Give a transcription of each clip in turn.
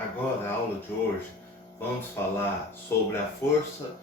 Agora, a aula de hoje, vamos falar sobre a força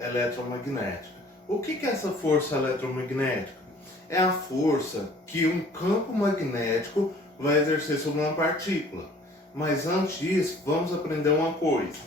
eletromagnética. O que é essa força eletromagnética? É a força que um campo magnético vai exercer sobre uma partícula. Mas antes disso, vamos aprender uma coisa.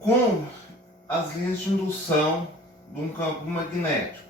Com as linhas de indução de um campo magnético,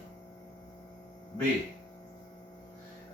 B,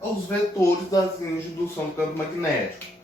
os vetores das linhas de indução do campo magnético.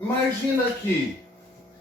Imagina aqui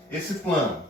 esse plano.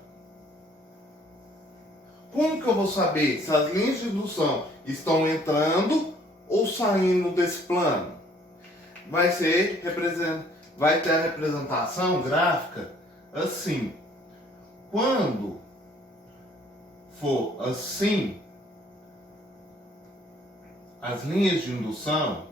Como que eu vou saber se as linhas de indução estão entrando ou saindo desse plano? Vai ter a representação gráfica assim. Quando for assim, as linhas de indução,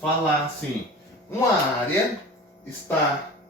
falar assim, uma área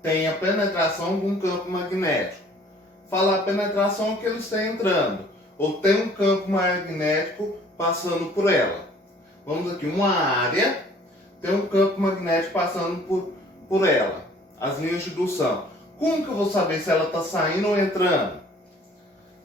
tem a penetração de um campo magnético. Falar a penetração que ele está entrando, ou tem um campo magnético passando por ela. Vamos aqui, uma área tem um campo magnético passando por ela, as linhas de indução. Como que eu vou saber se ela está saindo ou entrando?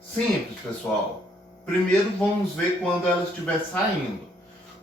Simples, pessoal. Primeiro vamos ver quando ela estiver saindo.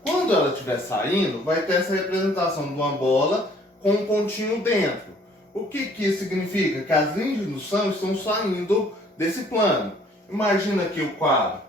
Quando ela estiver saindo, vai ter essa representação de uma bola com um pontinho dentro. O que isso significa? Que as linhas de indução estão saindo desse plano. Imagina aqui o quadro.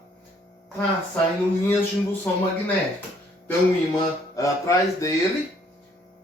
Tá saindo linhas de indução magnética. Tem um ímã atrás dele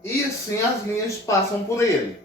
e assim as linhas passam por ele.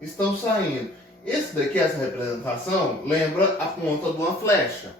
Estão saindo. Esse daqui, essa representação, lembra a ponta de uma flecha.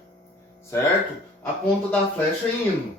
Certo? A ponta da flecha indo.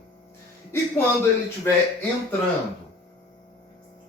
E quando ele estiver entrando?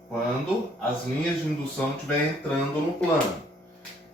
Quando as linhas de indução estiverem entrando no plano,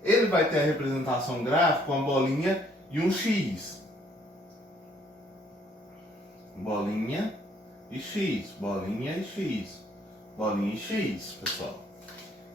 ele vai ter a representação gráfica, uma bolinha e um X. Bolinha e X, bolinha e X, bolinha e X, pessoal.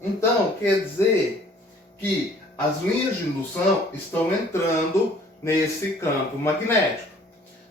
Então, quer dizer que as linhas de indução estão entrando nesse campo magnético.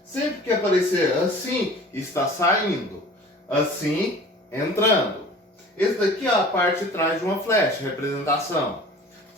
Sempre que aparecer assim, está saindo. Assim, entrando. Esse daqui é a parte de trás de uma flecha, representação.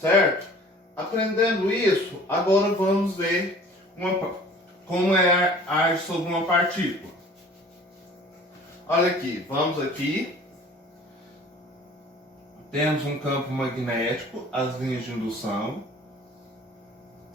Certo? Aprendendo isso, agora vamos ver como age sobre uma partícula. Olha aqui, vamos aqui. Temos um campo magnético, as linhas de indução.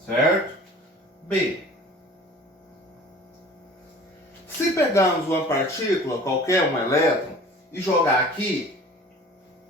Certo? B. Se pegarmos uma partícula, qualquer um elétron, e jogar aqui,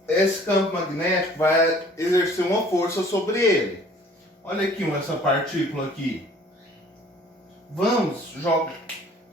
esse campo magnético vai exercer uma força sobre ele. Olha aqui essa partícula aqui. Vamos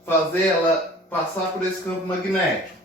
fazer ela passar por esse campo magnético.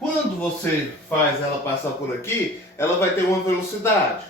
Quando você faz ela passar por aqui, ela vai ter uma velocidade.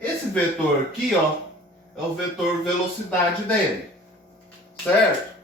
Esse vetor aqui, ó, é o vetor velocidade dele. Certo?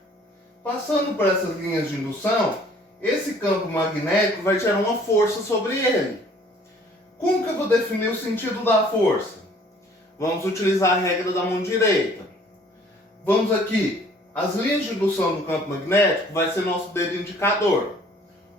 Passando por essas linhas de indução, esse campo magnético vai gerar uma força sobre ele. Como que eu vou definir o sentido da força? Vamos utilizar a regra da mão direita. Vamos aqui. As linhas de indução do campo magnético vai ser nosso dedo indicador.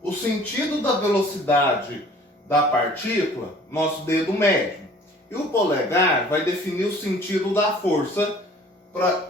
O sentido da velocidade da partícula, nosso dedo médio. E o polegar vai definir o sentido da força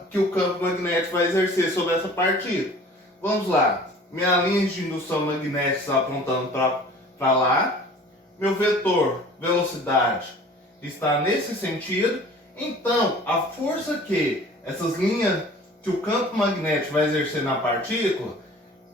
que o campo magnético vai exercer sobre essa partícula. Vamos lá. Minha linha de indução magnética está apontando para lá. Meu vetor velocidade está nesse sentido. Então, a força que essas linhas, que o campo magnético vai exercer na partícula,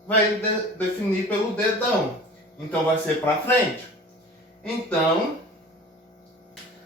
vai definir pelo dedão. Então, vai ser para frente. Então,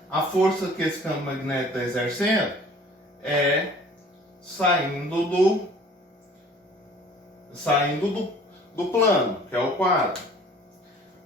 a força que esse campo magnético está exercendo é saindo do plano, que é o quadro.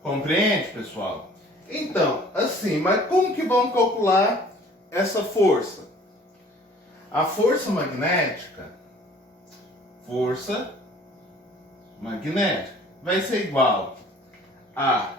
Compreende, pessoal? Então, assim, mas como que vamos calcular essa força? A força magnética vai ser igual a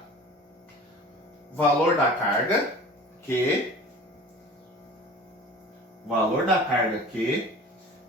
valor da carga, Q,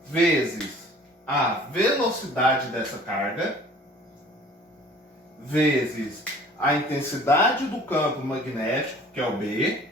vezes a velocidade dessa carga, vezes a intensidade do campo magnético, que é o B,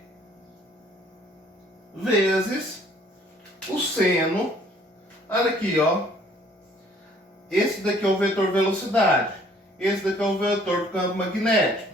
vezes o seno, olha aqui, ó. Esse daqui é o vetor velocidade, esse daqui é o vetor do campo magnético.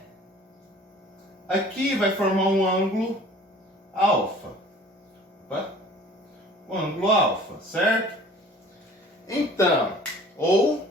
Aqui vai formar um ângulo alfa. Opa. O ângulo alfa, certo? Então, ou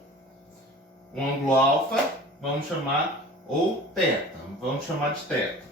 um ângulo alfa, vamos chamar, ou θ, vamos chamar de θ,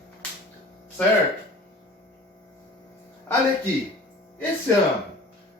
certo? Olha aqui, esse ângulo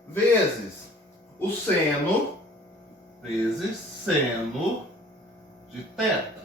vezes o seno, vezes seno de θ.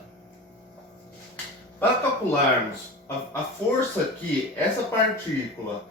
Para calcularmos a força que essa partícula,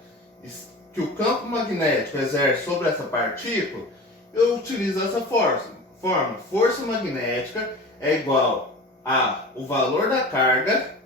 que o campo magnético exerce sobre essa partícula, eu utilizo essa forma. Força magnética é igual a o valor da carga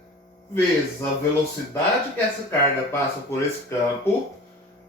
vezes a velocidade que essa carga passa por esse campo,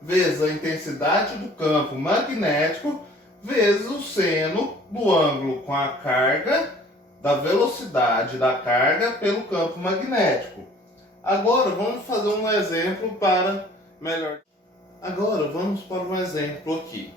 vezes a intensidade do campo magnético, vezes o seno do ângulo com a carga, da velocidade da carga pelo campo magnético. Agora vamos fazer um exemplo para melhor. Agora vamos para um exemplo aqui.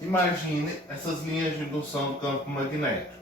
Imagine essas linhas de indução do campo magnético.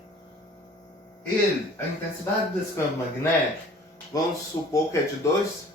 A intensidade desse campo magnético, vamos supor que é de 2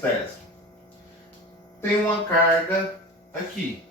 Tesla. Tem uma carga aqui.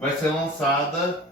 Vai ser lançada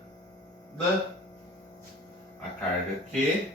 a carga Q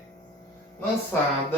lançada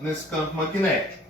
nesse campo magnético.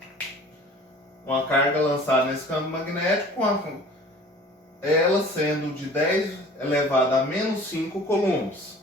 Uma carga lançada nesse campo magnético, ela sendo de 10 elevado a menos 5 coulombs,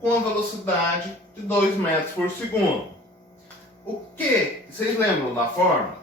com a velocidade de 2 metros por segundo. O que? Vocês lembram da fórmula?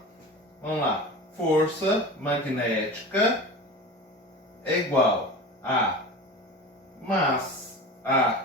Vamos lá. Força magnética é igual a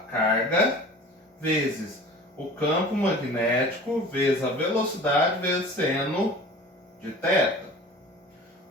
carga vezes o campo magnético vezes a velocidade vezes seno de θ.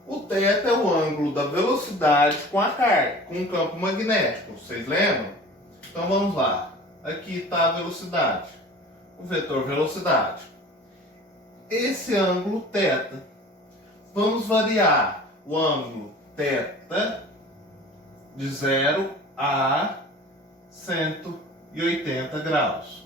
O θ é o ângulo da velocidade com a carga, com o campo magnético. Vocês lembram? Então vamos lá. Aqui está a velocidade, o vetor velocidade. Esse ângulo θ, vamos variar o ângulo θ de 0 a 180 graus.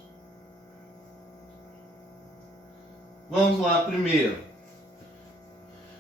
Vamos lá primeiro.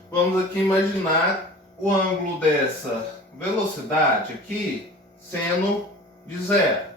Vamos aqui imaginar o ângulo dessa velocidade aqui sendo de 0.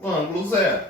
O ângulo 0.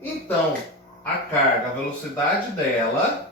Então, a carga, a velocidade dela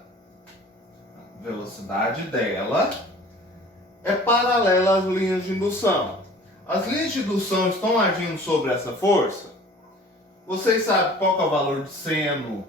é paralela às linhas de indução. As linhas de indução estão agindo sobre essa força? Vocês sabem qual que é o valor de seno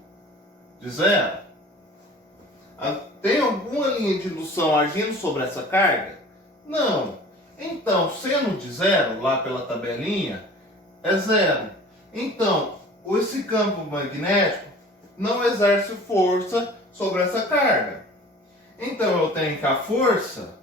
de 0? Tem alguma linha de indução agindo sobre essa carga? Não. Então, seno de 0, lá pela tabelinha, é 0. Então, esse campo magnético não exerce força sobre essa carga. Então, eu tenho que a força,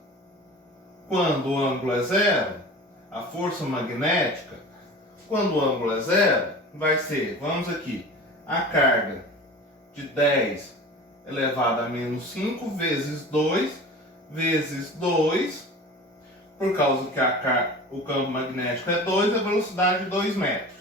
quando o ângulo é 0, a força magnética, quando o ângulo é 0, vai ser, vamos aqui, a carga de 10 elevado a menos 5 vezes 2, por causa que o campo magnético é 2, a velocidade é 2 metros,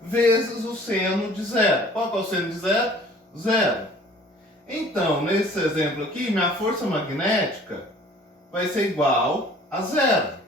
vezes o seno de 0. Qual que é o seno de 0? 0. Então, nesse exemplo aqui, minha força magnética vai ser igual a 0.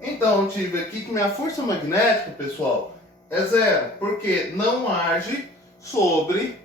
Então, eu tive aqui que minha força magnética, pessoal, é 0, porque não age sobre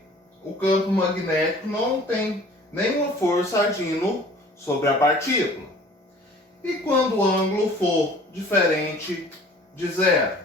o campo magnético, não tem nenhuma força agindo sobre a partícula. E quando o ângulo for diferente de 0?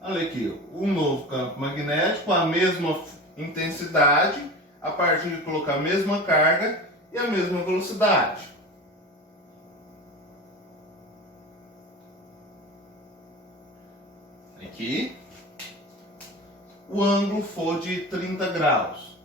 Olha aqui, um novo campo magnético, a mesma intensidade, a partícula com a mesma carga e a mesma velocidade. Aqui, o ângulo for de 30 graus.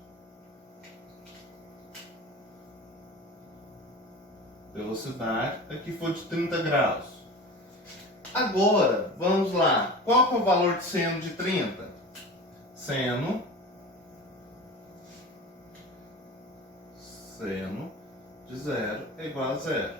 Velocidade aqui for de 30 graus. Agora, vamos lá. Qual que é o valor de seno de 30? seno de 0 é igual a 0.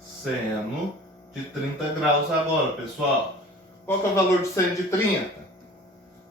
Seno de 30 graus agora, pessoal. Qual que é o valor de seno de 30?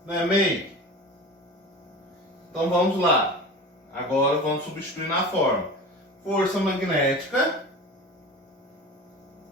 Não é meio? Então vamos lá. Agora vamos substituir na forma. Força magnética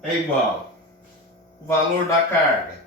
é igual o valor da carga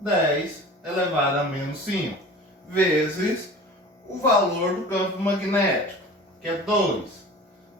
10 elevado a menos 5 vezes o valor do campo magnético, que é 2,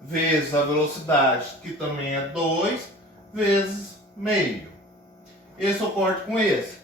vezes a velocidade, que também é 2, vezes meio. Esse eu corto com esse.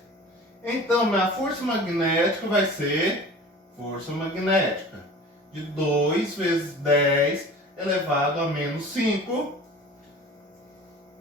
Então, minha força magnética vai ser força magnética de 2 vezes 10 elevado a menos 5.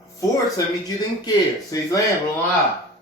Força é medida em quê? Vocês lembram lá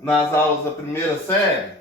nas aulas da primeira série?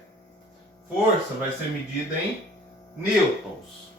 Força vai ser medida em newtons,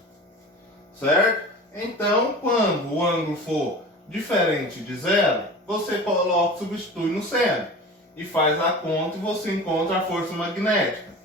certo? Então, quando o ângulo for diferente de 0, você coloca, substitui no seno e faz a conta e você encontra a força magnética.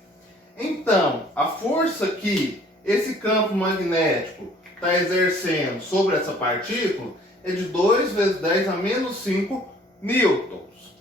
Então, a força que esse campo magnético está exercendo sobre essa partícula é de 2 vezes 10 a menos 5 newtons.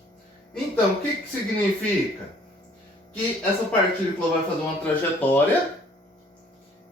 Então, o que significa? Que essa partícula vai fazer uma trajetória,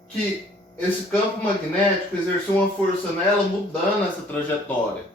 que esse campo magnético exerceu uma força nela mudando essa trajetória.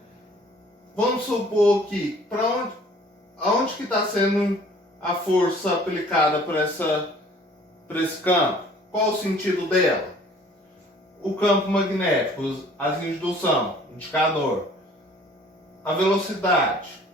Vamos supor que aonde que está sendo a força aplicada para esse campo? Qual o sentido dela? O campo magnético, as linhas de indução, indicador, a velocidade,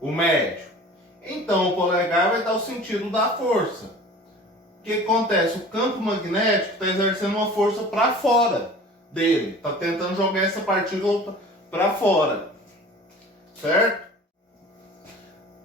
o médio. Então o polegar vai dar o sentido da força. O que acontece? O campo magnético está exercendo uma força para fora dele, está tentando jogar essa partícula para fora, certo?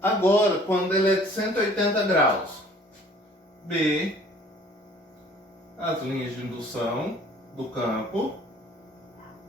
Agora, quando ele é de 180 graus, B, as linhas de indução do campo.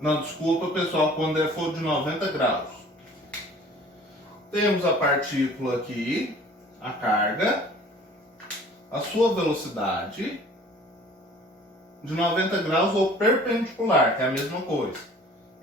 Não, desculpa, pessoal, quando ele for de 90 graus. Temos a partícula aqui, a carga, a sua velocidade, de 90 graus ou perpendicular, que é a mesma coisa.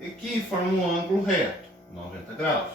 E aqui forma um ângulo reto, 90 graus.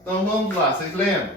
Então vamos lá, vocês lembram?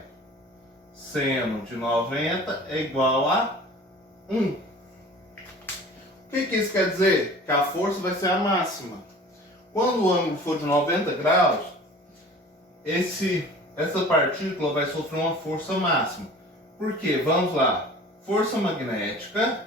Seno de 90 é igual a 1. O que isso quer dizer? Que a força vai ser a máxima. Quando o ângulo for de 90 graus, essa partícula vai sofrer uma força máxima. Por quê? Vamos lá. Força magnética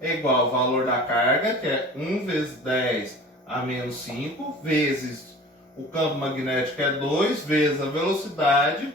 é igual ao valor da carga, que é 1 vezes 10 a menos 5, vezes o campo magnético é 2, vezes a velocidade,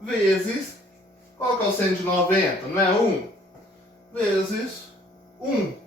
vezes, qual que é o seno de 90? Não é 1? Vezes 1.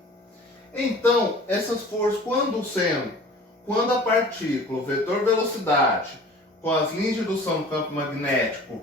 Então, essas forças, quando a partícula, o vetor velocidade, com as linhas de indução do campo magnético,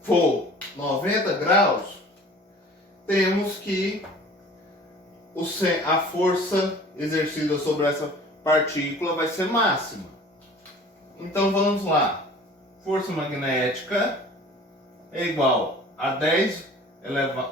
for 90 graus, temos que a força exercida sobre essa partícula vai ser máxima. Então vamos lá. Força magnética é igual a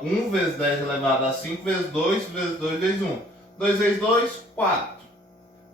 1 vezes 10 elevado a 5 vezes 2 vezes 2 vezes 1. 2 vezes 2, 4.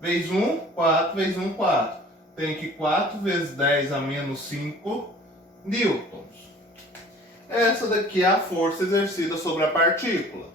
Vezes 1, 4 vezes 1, 4. Tem que 4 vezes 10 a menos 5 newtons. Essa daqui é a força exercida sobre a partícula.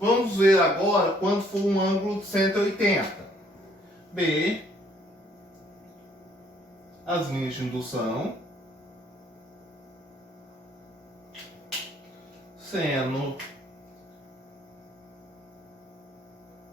Vamos ver agora quando for um ângulo de 180. B, as linhas de indução, seno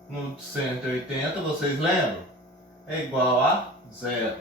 no 180, vocês lembram? É igual a 0.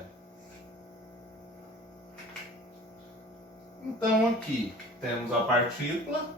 Então aqui temos a partícula.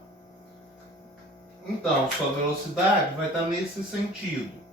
Então sua velocidade vai estar nesse sentido.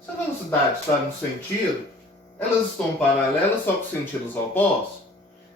Se a velocidade está no sentido, elas estão paralelas, só com sentidos opostos.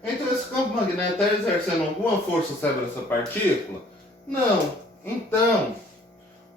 Então esse campo magnético está exercendo alguma força sobre essa partícula? Não. Então,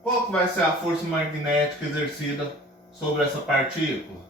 qual que vai ser a força magnética exercida sobre essa partícula?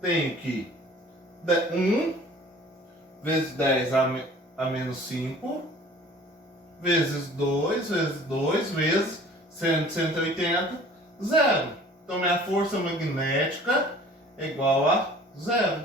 Tem que 1 vezes 10 a menos 5, vezes 2, vezes 100, 180, zero. Então minha força magnética é igual a zero.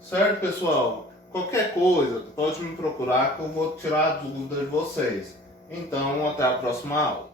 Certo, pessoal? Qualquer coisa, pode me procurar que eu vou tirar a dúvida de vocês. Então, até a próxima aula.